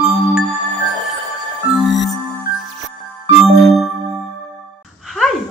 Hi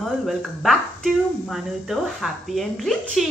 all, welcome back to Manuto Happy and Richy.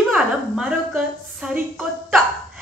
ఇవాళ మరొక సరికొత్త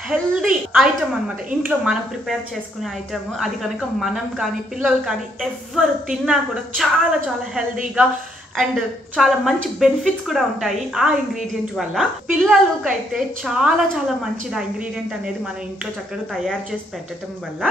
హెల్దీ ఐటమ్ అన్నమాట. ఇంట్లో మనం ప్రిపేర్ చేసుకునే ఐటమ్. అది కనుక మనం కానీ పిల్లలు కానీ ఎవరు తిన్నా కూడా చాలా చాలా హెల్దీగా అండ్ చాలా మంచి బెనిఫిట్స్ కూడా ఉంటాయి ఆ ఇంగ్రీడియంట్ వల్ల. పిల్లలకైతే చాలా చాలా మంచిది ఆ ఇంగ్రీడియంట్ అనేది మనం ఇంట్లో చక్కగా తయారు చేసి పెట్టడం వల్ల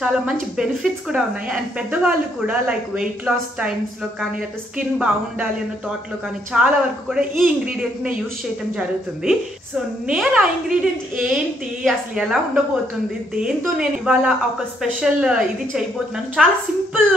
చాలా మంచి బెనిఫిట్స్ కూడా ఉన్నాయి. అండ్ పెద్దవాళ్ళు కూడా లైక్ వెయిట్ లాస్ టైమ్స్లో కానీ లేకపోతే స్కిన్ బాగుండాలి అన్న థాట్లో కానీ చాలా వరకు కూడా ఈ ఇంగ్రీడియంట్నే యూజ్ చేయడం జరుగుతుంది. సో నేను ఆ ఇంగ్రీడియంట్ ఏంటి, అసలు ఎలా ఉండబోతుంది, దేంతో నేను ఇవాళ ఒక స్పెషల్ ఇది చేయబోతున్నాను. చాలా సింపుల్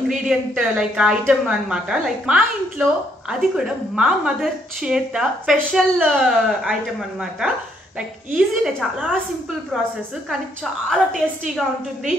ఇంగ్రీడియంట్ లైక్ ఐటమ్ అన్నమాట. లైక్ మా ఇంట్లో అది కూడా మా మదర్ చేత స్పెషల్ ఐటమ్ అన్నమాట. లైక్ ఈజీనే, చాలా సింపుల్ ప్రాసెస్ కానీ చాలా టేస్టీగా ఉంటుంది.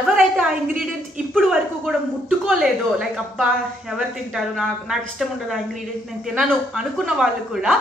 ఎవరైతే ఆ ఇంగ్రీడియంట్ ఇప్పుడు వరకు కూడా ముట్టుకోలేదో, లైక్ అబ్బా ఎవరు తింటారు, నాకు ఇష్టం ఉండదు ఆ ఇంగ్రీడియంట్, నేను తినను అనుకున్న వాళ్ళు కూడా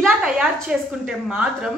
ఇలా తయారు చేసుకుంటే మాత్రం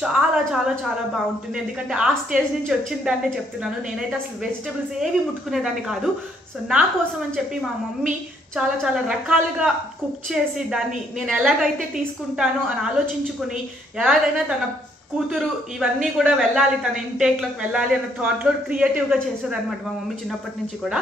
చాలా చాలా చాలా బాగుంటుంది. ఎందుకంటే ఆ స్టేజ్ నుంచి వచ్చిన దాన్నే చెప్తున్నాను. నేనైతే అసలు వెజిటబుల్స్ ఏవి ముట్టుకునేదాన్ని కాదు. సో నా కోసం అని చెప్పి మా మమ్మీ చాలా చాలా రకాలుగా కుక్ చేసి దాన్ని నేను ఎలాగైతే తీసుకుంటానో అని ఆలోచించుకుని ఎలాగైనా తన కూతురు ఇవన్నీ కూడా వెళ్ళాలి, తన ఇంటేక్లోకి వెళ్ళాలి అన్న థాట్లో క్రియేటివ్గా చేసేదన్నమాట మా మమ్మీ చిన్నప్పటి నుంచి కూడా.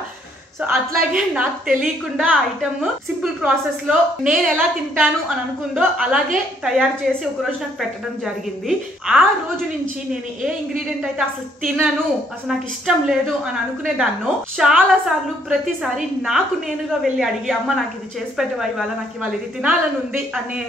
సో అట్లాగే నాకు తెలియకుండా ఐటమ్ సింపుల్ ప్రాసెస్ లో నేను ఎలా తింటాను అని అనుకుందో అలాగే తయారు చేసి ఒకరోజు నాకు పెట్టడం జరిగింది. ఆ రోజు నుంచి నేను ఏ ఇంగ్రీడియంట్ అయితే అసలు తినను, అసలు నాకు ఇష్టం లేదు అని అనుకునేదాన్నో చాలా సార్లు ప్రతిసారి నాకు నేనుగా వెళ్ళి అడిగి అమ్మ నాకు ఇది చేసి పెట్టవా ఇవాళ, నాకు ఇవాళ ఇది తినాలని ఉంది అనే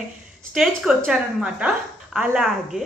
స్టేజ్కి వచ్చానమాట. అలాగే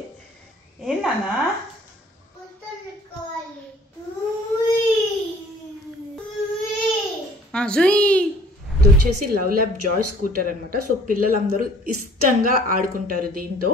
ఏంటన్నా ఇది వచ్చేసి లవ్ ల్యాబ్ జాయ్ స్కూటర్ అనమాట. సో పిల్లలందరూ ఇష్టంగా ఆడుకుంటారు దీంతో.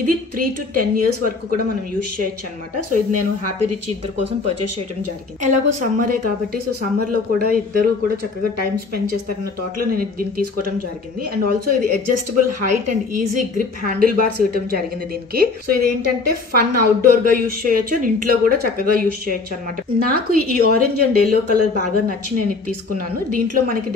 ఇది 3 to 10 years వరకు కూడా మనం యూజ్ చేయొచ్చు అనమాట. సో ఇది నేను హ్యాపీ రిచ్ ఇద్దరు కోసం పర్చేస్ చేయడం జరిగింది. ఎలాగో సమ్మరే కాబట్టి సో సమ్మర్ లో కూడా ఇద్దరు కూడా చక్కగా టైం స్పెండ్ చేస్తారన్న థాట్ లో నేను దీన్ని తీసుకోవడం జరిగింది. అండ్ ఆల్సో ఇది adjustable height and easy grip handle bars ఇవ్వడం జరిగింది దీనికి. సో ఇది ఏంటంటే ఫన్ అవుట్డోర్ గా యూజ్ చేయొచ్చు, ఇంట్లో కూడా చక్కగా యూజ్ చేయొచ్చు అనమాట. నాకు ఈ ఆరెంజ్ అండ్ ఎల్లో కలర్ బాగా నచ్చి నేను ఇది తీసుకున్నాను. దీంట్లో మనకి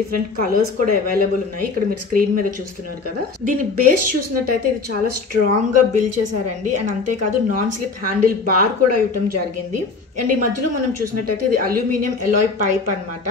డిఫరెంట్ కలర్స్ కూడా అవైలబుల్ ఉన్నాయి. ఇక్కడ మీరు స్క్రీన్ మీద చూస్తున్నారు కదా. దీని బేస్ చూసినట్టయితే ఇది చాలా స్ట్రాంగ్ గా బిల్డ్ చేశారండి. అండ్ అంతేకాదు నాన్ స్లిప్ హ్యాండిల్ బార్ కూడా ఇవ్వటం జరిగింది. అండ్ ఈ మధ్యలో మనం చూసినట్టయితే ఇది అల్యూమినియం ఎలాయ్ పైప్ అనమాట.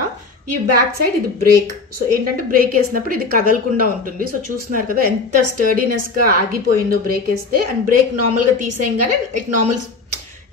ఈ బ్యాక్ సైడ్ ఇది బ్రేక్. సో ఏంటంటే బ్రేక్ వేసినప్పుడు ఇది కదలకుండా ఉంటుంది. సో చూస్తున్నారు కదా ఎంత స్టర్డీనెస్ గా ఆగిపోయిందో బ్రేక్ వేస్తే. అండ్ బ్రేక్ నార్మల్ గా తీసేయంగానే లైక్ నార్మల్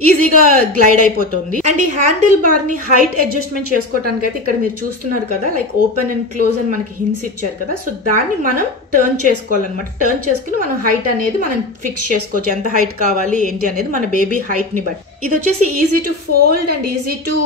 ఈజీగా గ్లైడ్ అయిపోతుంది. అండ్ ఈ హ్యాండిల్ బార్ ని హైట్ అడ్జస్ట్మెంట్ చేసుకోవడానికి అయితే ఇక్కడ మీరు చూస్తున్నారు కదా లైక్ ఓపెన్ అండ్ క్లోజ్ అని మనకి హింట్స్ ఇచ్చారు కదా. సో దాన్ని మనం టర్న్ చేసుకోవాలన్నమాట. టర్న్ చేసుకుని మనం హైట్ అనేది మనం ఫిక్స్ చేసుకోవచ్చు, ఎంత హైట్ కావాలి ఏంటి అనేది మన బేబీ హైట్ ని బట్టి. ఇది వచ్చేసి easy to fold and easy to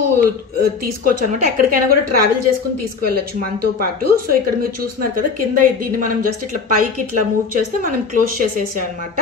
తీసుకోవచ్చు అనమాట. ఎక్కడికైనా కూడా ట్రావెల్ చేసుకుని తీసుకువెళ్ళొచ్చు మనతో పాటు. సో ఇక్కడ మీరు చూస్తున్నారు కదా కింద దీన్ని మనం జస్ట్ ఇట్లా పైకి ఇట్లా మూవ్ చేస్తే మనం క్లోజ్ చేసేసాం అనమాట.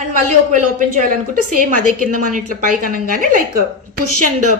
అండ్ మళ్ళీ ఒకవేళ ఓపెన్ చేయాలనుకుంటే సేమ్ అదే కింద మనం ఇట్లా పైకి అనగానే లైక్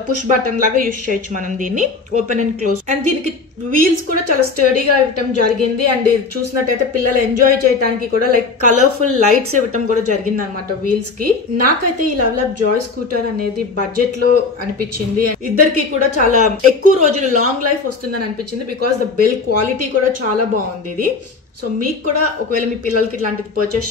పుష్ బటన్ లాగా యూజ్ చేయొచ్చు మనం దీన్ని ఓపెన్ అండ్ క్లోజ్. అండ్ దీనికి వీల్స్ కూడా చాలా స్టడీగా ఇవ్వటం జరిగింది. అండ్ చూసినట్టయితే పిల్లలు ఎంజాయ్ చేయడానికి కూడా లైక్ కలర్ఫుల్ లైట్స్ ఇవ్వటం కూడా జరిగింది అనమాట వీల్స్ కి. నాకైతే ఈ లవ్ ల్యాబ్ జాయ్ స్కూటర్ అనేది బడ్జెట్ లో అనిపించింది. ఇద్దరికి కూడా చాలా ఎక్కువ రోజులు లాంగ్ లైఫ్ వస్తుందని అనిపించింది. బికాస్ ద బిల్ క్వాలిటీ కూడా చాలా బాగుంది ఇది. సో మీకు కూడా ఒకవేళ మీ పిల్లలకి ఇట్లాంటిది పర్చేస్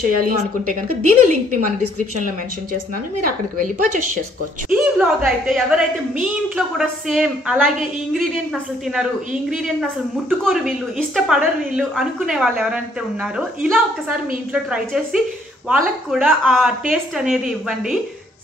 చేయాలి అనుకుంటే కనుక దీని లింక్ ని మన డిస్క్రిప్షన్ లో మెన్షన్ చేస్తున్నాను, మీరు అక్కడికి వెళ్ళి పర్చేస్ చేసుకోవచ్చు. ఈ వ్లాగ్ అయితే ఎవరైతే మీ ఇంట్లో కూడా సేమ్ అలాగే ఈ ఇంగ్రీడియంట్ అసలు తినరు, ఈ ఇంగ్రీడియంట్ అసలు ముట్టుకోరు వీళ్ళు, ఇష్టపడరు వీళ్ళు అనుకునే వాళ్ళు ఎవరైతే ఉన్నారో ఇలా ఒక్కసారి మీ ఇంట్లో ట్రై చేసి వాళ్ళకి కూడా ఆ టేస్ట్ అనేది ఇవ్వండి.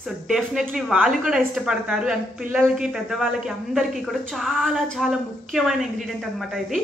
సో డెఫినెట్లీ వాళ్ళు కూడా ఇష్టపడతారు. అండ్ పిల్లలకి పెద్దవాళ్ళకి అందరికీ కూడా చాలా చాలా ముఖ్యమైన ఇంగ్రీడియంట్ అనమాట ఇది.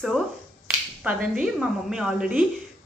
సో పదండి, మా మమ్మీ ఆల్రెడీ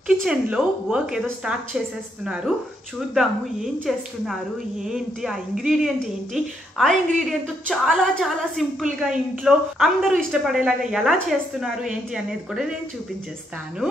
కిచెన్ లో వర్క్ ఏదో స్టార్ట్ చేసేస్తున్నారు. చూద్దాము ఏం చేస్తున్నారు, ఏంటి, ఆ ఇంగ్రీడియంట్ ఏంటి, ఆ ఇంగ్రీడియంట్ తో చాలా చాలా సింపుల్ గా ఇంట్లో అందరూ ఇష్టపడేలాగా ఎలా చేస్తున్నారు ఏంటి అనేది కూడా నేను చూపించేస్తాను.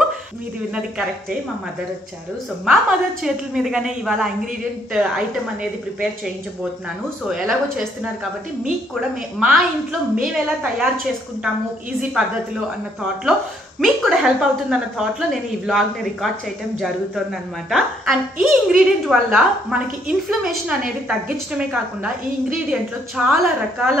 మీరు విన్నది కరెక్టే, మా మదర్ వచ్చారు. సో మా మదర్ చేతుల మీదుగానే ఇవాళ ఇంగ్రీడియంట్ ఐటమ్ అనేది ప్రిపేర్ చేయించబోతున్నాను. సో ఎలాగో చేస్తున్నారు కాబట్టి మీకు కూడా మా ఇంట్లో మేము ఎలా తయారు చేసుకుంటాము ఈజీ పద్ధతిలో అన్న థాట్ లో మీకు కూడా హెల్ప్ అవుతుంది అన్న థాట్ లో నేను ఈ వ్లాగ్ ని రికార్డ్ చేయడం జరుగుతుంది అనమాట. అండ్ ఈ ఇంగ్రీడియంట్ వల్ల మనకి ఇన్ఫ్లమేషన్ అనేది తగ్గించడమే కాకుండా ఈ ఇంగ్రీడియంట్ లో చాలా రకాల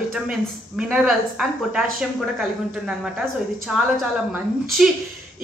విటమిన్స్, మినరల్స్ అండ్ పొటాషియం కూడా కలిగి ఉంటుంది అనమాట. సో ఇది చాలా చాలా మంచి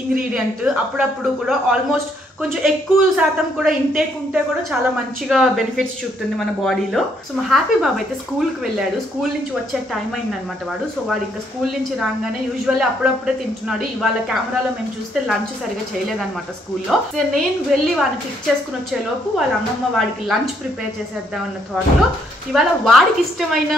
ఇంగ్రీడియంట్. అప్పుడప్పుడు కూడా ఆల్మోస్ట్ కొంచెం ఎక్కువ శాతం కూడా ఇంటేక్ ఉంటే కూడా చాలా మంచిగా బెనిఫిట్స్ చూపుతుంది మన బాడీలో. సో మా హ్యాపీ బాబు అయితే స్కూల్కి వెళ్ళాడు. స్కూల్ నుంచి వచ్చే టైం అయింది అనమాట వాడు. సో వాడు ఇంకా స్కూల్ నుంచి రాగానే యూజువల్లీ అప్పుడప్పుడే తింటున్నాడు. ఇవాళ కెమెరాలో మేము చూస్తే లంచ్ సరిగా చేయలేదన్నమాట స్కూల్లో. సో నేను వెళ్ళి వాడిని పిక్ చేసుకుని వచ్చేలోపు వాళ్ళ అమ్మమ్మ వాడికి లంచ్ ప్రిపేర్ చేసేద్దాం అన్న థాట్ లో ఇవాళ వాడికి ఇష్టమైన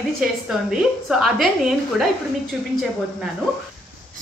ఇది చేస్తోంది. సో అదే నేను కూడా ఇప్పుడు మీకు చూపించబోతున్నాను.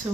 సో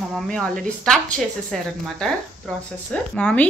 మా మమ్మీ ఆల్రెడీ స్టార్ట్ చేసేసారనమాట ప్రాసెస్. మమ్మీ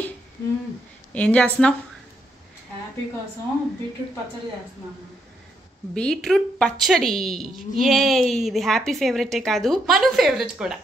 ఏం చేస్తున్నావు? హ్యాపీ కోసం బీట్రూట్ పచ్చడి చేస్తున్నాను. బీట్రూట్ పచ్చడి, ఏ ఇది హ్యాపీ ఫేవరెటే కాదు, మను ఫేవరెట్ కూడా.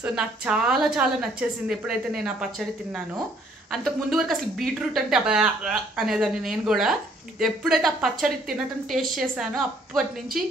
సో నాకు చాలా చాలా నచ్చేసింది ఎప్పుడైతే నేను ఆ పచ్చడి తిన్నానో. అంతకు ముందు వరకు అసలు బీట్రూట్ అంటే అనేదాన్ని నేను కూడా. ఎప్పుడైతే ఆ పచ్చడి తినటం టేస్ట్ చేశానో అప్పటి నుంచి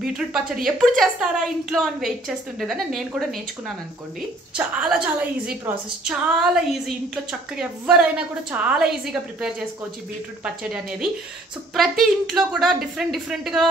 బీట్రూట్ పచ్చడి ఎప్పుడు చేస్తారా ఇంట్లో అని వెయిట్ చేస్తుండేదని నేను కూడా నేర్చుకున్నాను అనుకోండి. చాలా చాలా ఈజీ ప్రాసెస్, చాలా ఈజీ. ఇంట్లో చక్కగా ఎవరైనా కూడా చాలా ఈజీగా ప్రిపేర్ చేసుకోవచ్చు బీట్రూట్ పచ్చడి అనేది. సో ప్రతి ఇంట్లో కూడా డిఫరెంట్గా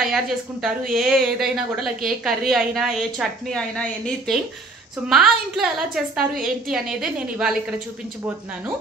తయారు చేసుకుంటారు. ఏదైనా కూడా లైక్ ఏ కర్రీ అయినా, ఏ చట్నీ అయినా, ఎనీథింగ్. సో మా ఇంట్లో ఎలా చేస్తారు ఏంటి అనేది నేను ఇవాళ ఇక్కడ చూపించబోతున్నాను.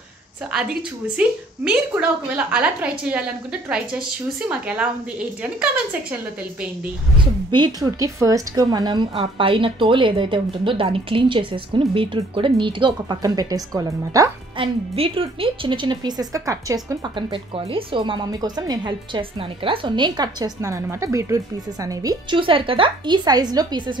సో అది చూసి మీరు కూడా ఒకవేళ అలా ట్రై చేయాలనుకుంటే ట్రై చేసి చూసి మాకు ఎలా ఉంది ఏంటి అని కామెంట్ సెక్షన్లో తెలిపేయండి. సో బీట్రూట్కి ఫస్ట్గా మనం ఆ పైన తోలు ఏదైతే ఉంటుందో దాన్ని క్లీన్ చేసేసుకుని బీట్రూట్ కూడా నీట్గా ఒక పక్కన పెట్టేసుకోవాలన్నమాట. అండ్ బీట్రూట్ని చిన్న చిన్న పీసెస్గా కట్ చేసుకుని పక్కన పెట్టుకోవాలి. సో మా మమ్మీ కోసం నేను హెల్ప్ చేస్తున్నాను ఇక్కడ. సో నేను కట్ చేస్తున్నాను అనమాట బీట్రూట్ పీసెస్ అనేవి. చూసారు కదా, ఈ సైజులో పీసెస్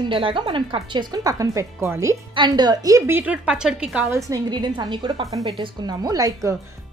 ఉండేలాగా మనం కట్ చేసుకుని పక్కన పెట్టుకోవాలి. అండ్ ఈ బీట్రూట్ పచ్చడికి కావాల్సిన ఇంగ్రీడియంట్స్ అన్ని కూడా పక్కన పెట్టేసుకున్నాము. లైక్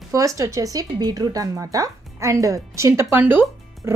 ఫస్ట్ వచ్చేసి బీట్రూట్ అన్నమాట, అండ్ చింతపండు,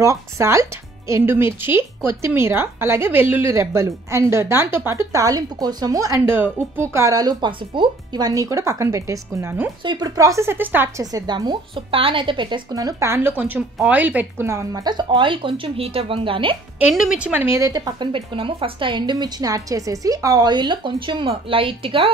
రాక్ సాల్ట్, ఎండుమిర్చి, కొత్తిమీర, అలాగే వెల్లుల్లి రెబ్బలు, అండ్ దాంతో పాటు తాలింపు కోసము అండ్ ఉప్పు, కారాలు, పసుపు ఇవన్నీ కూడా పక్కన పెట్టేసుకున్నాను. సో ఇప్పుడు ప్రాసెస్ అయితే స్టార్ట్ చేసేద్దాము. సో ప్యాన్ అయితే పెట్టేసుకున్నాను. ప్యాన్ లో కొంచెం ఆయిల్ పెట్టుకున్నాం అనమాట. సో ఆయిల్ కొంచెం హీట్ అవ్వగానే ఎండుమిర్చి మనం ఏదైతే పక్కన పెట్టుకున్నామో ఫస్ట్ ఆ ఎండుమిర్చిని యాడ్ చేసేసి ఆ ఆయిల్లో కొంచెం లైట్ గా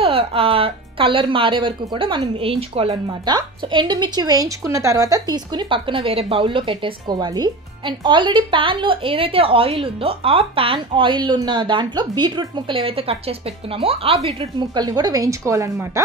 కలర్ మారే వరకు కూడా మనం వేయించుకోవాలన్నమాట. సో ఎండుమిర్చి వేయించుకున్న తర్వాత తీసుకుని పక్కన వేరే బౌల్లో పెట్టేసుకోవాలి. అండ్ ఆల్రెడీ ప్యాన్ లో ఏదైతే ఆయిల్ ఉందో ఆ ప్యాన్ ఆయిల్ ఉన్న దాంట్లో బీట్రూట్ ముక్కలు ఏవైతే కట్ చేసి పెట్టుకున్నామో ఆ బీట్రూట్ ముక్కల్ని కూడా వేయించుకోవాలన్నమాట.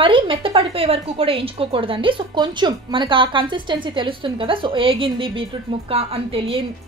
మరీ మెత్తపడిపోయే వరకు కూడా వేయించుకోకూడదండి. సో కొంచెం మనకు ఆ కన్సిస్టెన్సీ తెలుస్తుంది కదా, సో ఏగింది బీట్రూట్ ముక్క అని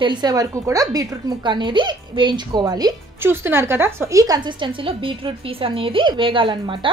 తెలిసే వరకు కూడా బీట్రూట్ ముక్క అనేది వేయించుకోవాలి. చూస్తున్నారు కదా, సో ఈ కన్సిస్టెన్సీలో బీట్రూట్ పీస్ అనేది వేగాలన్నమాట.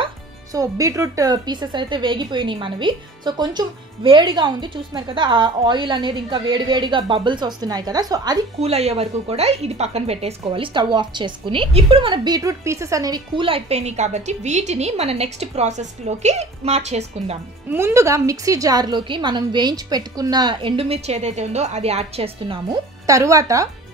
సో బీట్రూట్ పీసెస్ అయితే వేగిపోయినాయి మనవి. సో కొంచెం వేడిగా ఉంది, చూస్తున్నారు కదా, ఆ ఆయిల్ అనేది ఇంకా వేడిగా బబుల్స్ వస్తున్నాయి కదా. సో అది కూల్ అయ్యే వరకు కూడా ఇది పక్కన పెట్టేసుకోవాలి స్టవ్ ఆఫ్ చేసుకుని. ఇప్పుడు మన బీట్రూట్ పీసెస్ అనేవి కూల్ అయిపోయినాయి కాబట్టి వీటిని మన నెక్స్ట్ ప్రాసెస్ లోకి మార్చేసుకుందాం. ముందుగా మిక్సీ జార్ లోకి మనం వేయించి పెట్టుకున్న ఎండుమిర్చి ఏదైతే ఉందో అది యాడ్ చేస్తున్నాము. తరువాత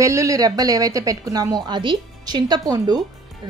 వెల్లుల్లి రెబ్బలు ఏవైతే పెట్టుకున్నామో అది, చింతపండు,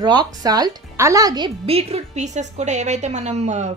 రాక్ సాల్ట్, అలాగే బీట్రూట్ పీసెస్ కూడా ఏవైతే మనం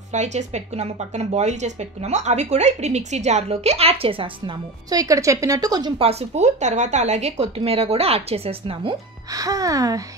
ఫ్రై చేసి పెట్టుకున్నామో, పక్కన బాయిల్ చేసి పెట్టుకున్నామో అవి కూడా ఇప్పుడు మిక్సీ జార్ లోకి యాడ్ చేసేస్తున్నాము. సో ఇక్కడ చెప్పినట్టు కొంచెం పసుపు, తర్వాత అలాగే కొత్తిమీర కూడా యాడ్ చేసేస్తున్నాము.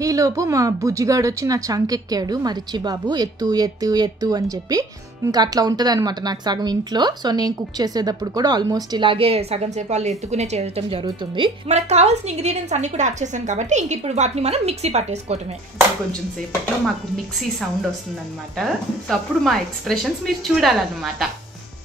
ఈలోపు మా బుజ్జిగాడు వచ్చి నా చంకెక్కాడు, మరిచి బాబు ఎత్తు ఎత్తు ఎత్తు అని చెప్పి. ఇంకా అట్లా ఉంటుంది అనమాట నాకు సగం ఇంట్లో. సో నేను కుక్ చేసేటప్పుడు కూడా ఆల్మోస్ట్ ఇలాగే సగం సేపు వాళ్ళు ఎత్తుకునే చేయడం జరుగుతుంది. మనకు కావాల్సిన ఇంగ్రీడియంట్స్ అన్ని కూడా యాడ్ చేశాను కాబట్టి ఇంక ఇప్పుడు వాటిని మనం మిక్సీ పట్టేసుకోవటమే. కొంచెం సేపట్లో మాకు మిక్సీ సౌండ్ వస్తుంది అనమాట. సో అప్పుడు మా ఎక్స్ప్రెషన్స్ మీరు చూడాలన్నమాట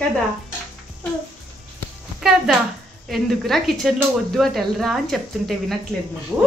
కదా. కదా ఎందుకురా కిచెన్లో వద్దు అటు వెళ్ళరా అని చెప్తుంటే వినట్లేదు నువ్వు.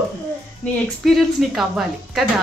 నీ ఎక్స్పీరియన్స్ నీకు అవ్వాలి కదా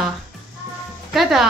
కదా.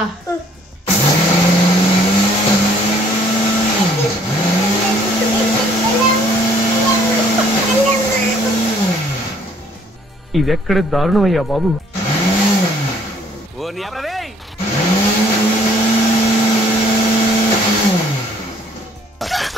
ఇదెక్కడ దారుణమయ్యా బాబు.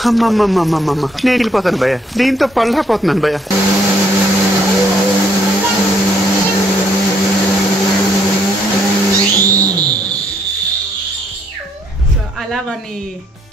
అమ్మమ్మమ్మమ్మమ్మ నేను వెళ్ళిపోతాను భయ్య, దీంతో పళ్ళపోతున్నాను భయ్య. సో అలా వాడిని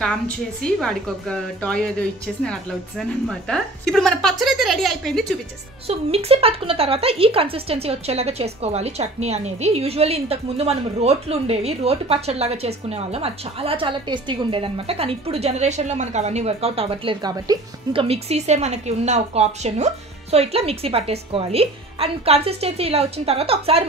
కామ్ చేసి వాడికి ఒక టాయ్ ఏదో ఇచ్చేసి నేను అట్లా వచ్చాను అనమాట. ఇప్పుడు మన పచ్చడి అయితే రెడీ అయిపోయింది, చూపించేస్తాను. సో మిక్సీ పట్టుకున్న తర్వాత ఈ కన్సిస్టెన్సీ వచ్చేలాగా చేసుకోవాలి చట్నీ అనేది. యూజువల్లీ ఇంతకు ముందు మనం రోట్లు ఉండేవి, రోటు పచ్చడి లాగా చేసుకునే వాళ్ళం, అది చాలా చాలా టేస్టీగా ఉండేది అనమాట. కానీ ఇప్పుడు జనరేషన్లో మనకు అవన్నీ వర్కౌట్ అవ్వట్లేదు కాబట్టి ఇంకా మిక్సీసే మనకి ఉన్న ఒక ఆప్షన్. సో ఇట్లా మిక్సీ పట్టేసుకోవాలి. అండ్ కన్సిస్టెన్సీ ఇలా వచ్చిన తర్వాత ఒకసారి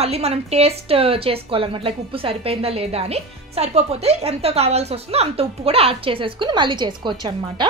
మళ్ళీ మనం టేస్ట్ చేసుకోవాలన్నమాట, లైక్ ఉప్పు సరిపోయిందా లేదా అని. సరిపోతే ఎంత కావాల్సి వస్తుందో అంత ఉప్పు కూడా యాడ్ చేసేసుకుని మళ్ళీ చేసుకోవచ్చు అనమాట.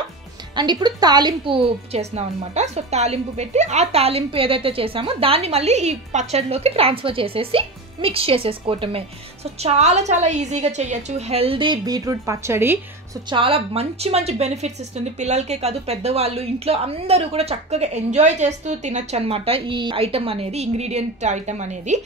అండ్ ఇప్పుడు తాలింపు చేస్తున్నాం అనమాట. సో తాలింపు పెట్టి ఆ తాలింపు ఏదైతే చేసామో దాన్ని మళ్ళీ ఈ పచ్చడిలోకి ట్రాన్స్ఫర్ చేసేసి మిక్స్ చేసేసుకోవటమే. సో చాలా చాలా ఈజీగా చేయొచ్చు హెల్దీ బీట్రూట్ పచ్చడి. సో చాలా మంచి మంచి బెనిఫిట్స్ ఇస్తుంది, పిల్లలకే కాదు పెద్దవాళ్ళు ఇంట్లో అందరూ కూడా చక్కగా ఎంజాయ్ చేస్తూ తినచ్చు అనమాట ఈ ఐటమ్ అనేది, ఇంగ్రీడియంట్ ఐటమ్ అనేది.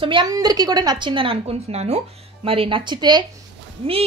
సో మీ అందరికీ కూడా నచ్చిందని అనుకుంటున్నాను. మరి నచ్చితే మీ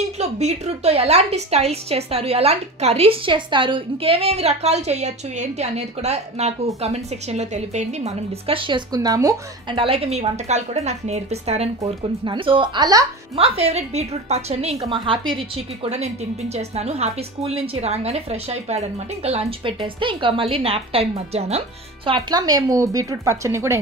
ఇంట్లో బీట్రూట్తో ఎలాంటి స్టైల్స్ చేస్తారు, ఎలాంటి కర్రీస్ చేస్తారు, ఇంకేమేమి రకాలు చేయొచ్చు ఏంటి అనేది కూడా నాకు కమెంట్ సెక్షన్లో తెలిపేయండి, మనం డిస్కస్ చేసుకుందాము. అండ్ అలాగే మీ వంటకాలు కూడా నాకు నేర్పిస్తారని కోరుకుంటున్నాను. సో అలా మా ఫేవరెట్ బీట్రూట్ పచ్చడిని ఇంకా మా హ్యాపీ రిచీకి కూడా నేను తినిపించేస్తున్నాను. హ్యాపీ స్కూల్ నుంచి రాగానే ఫ్రెష్ అయిపోయాడు అనమాట, ఇంకా లంచ్ పెట్టేస్తే ఇంకా మళ్ళీ నాప్ టైం మధ్యాహ్నం. సో అట్లా మేము బీట్రూట్ పచ్చడిని కూడా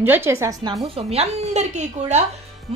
ఎంజాయ్ చేసేస్తున్నాము. సో మీ అందరికీ కూడా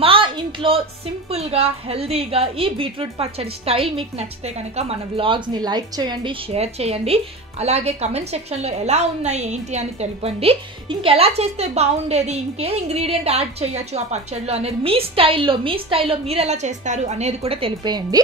మా ఇంట్లో సింపుల్గా హెల్దీగా ఈ బీట్రూట్ పచ్చడి స్టైల్ మీకు నచ్చితే కనుక మన వ్లాగ్స్ని లైక్ చేయండి, షేర్ చేయండి. అలాగే కమెంట్ సెక్షన్లో ఎలా ఉన్నాయి ఏంటి అని తెలపండి. ఇంకెలా చేస్తే బాగుండేది, ఇంకే ఇంగ్రీడియంట్ యాడ్ చేయొచ్చు ఆ పచ్చడిలో అనేది మీ స్టైల్లో మీరు ఎలా చేస్తారు అనేది కూడా తెలిపేయండి.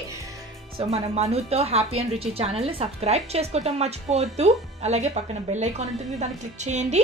సో మన మనుతో హ్యాపీ అండ్ రుచి ఛానల్ని సబ్స్క్రైబ్ చేసుకోవటం మర్చిపోవద్దు. అలాగే పక్కన బెల్ ఐకాన్ ఉంటుంది, దాన్ని క్లిక్ చేయండి.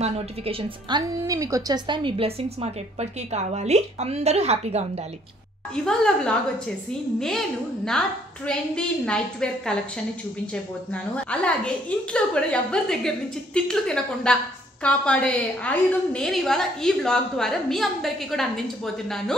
మా నోటిఫికేషన్స్ అన్నీ మీకు వచ్చేస్తాయి. మీ బ్లెస్సింగ్స్ మాకు ఎప్పటికీ కావాలి. అందరూ హ్యాపీగా ఉండాలి. ఇవాళ వ్లాగ్ వచ్చేసి నేను నా ట్రెండీ నైట్ వేర్ కలెక్షన్ని చూపించబోతున్నాను. అలాగే ఇంట్లో కూడా ఎవరి దగ్గర నుంచి తిట్లు తినకుండా కాపాడే ఆయుధం నేను ఇవాళ ఈ వ్లాగ్ ద్వారా మీ అందరికీ కూడా అందించబోతున్నాను.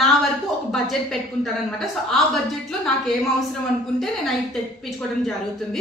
నా వరకు ఒక బడ్జెట్ పెట్టుకుంటాను అనమాట. సో ఆ బడ్జెట్ లో నాకు ఏం అవసరం అనుకుంటే నేను అవి తెప్పించుకోవడం జరుగుతుంది.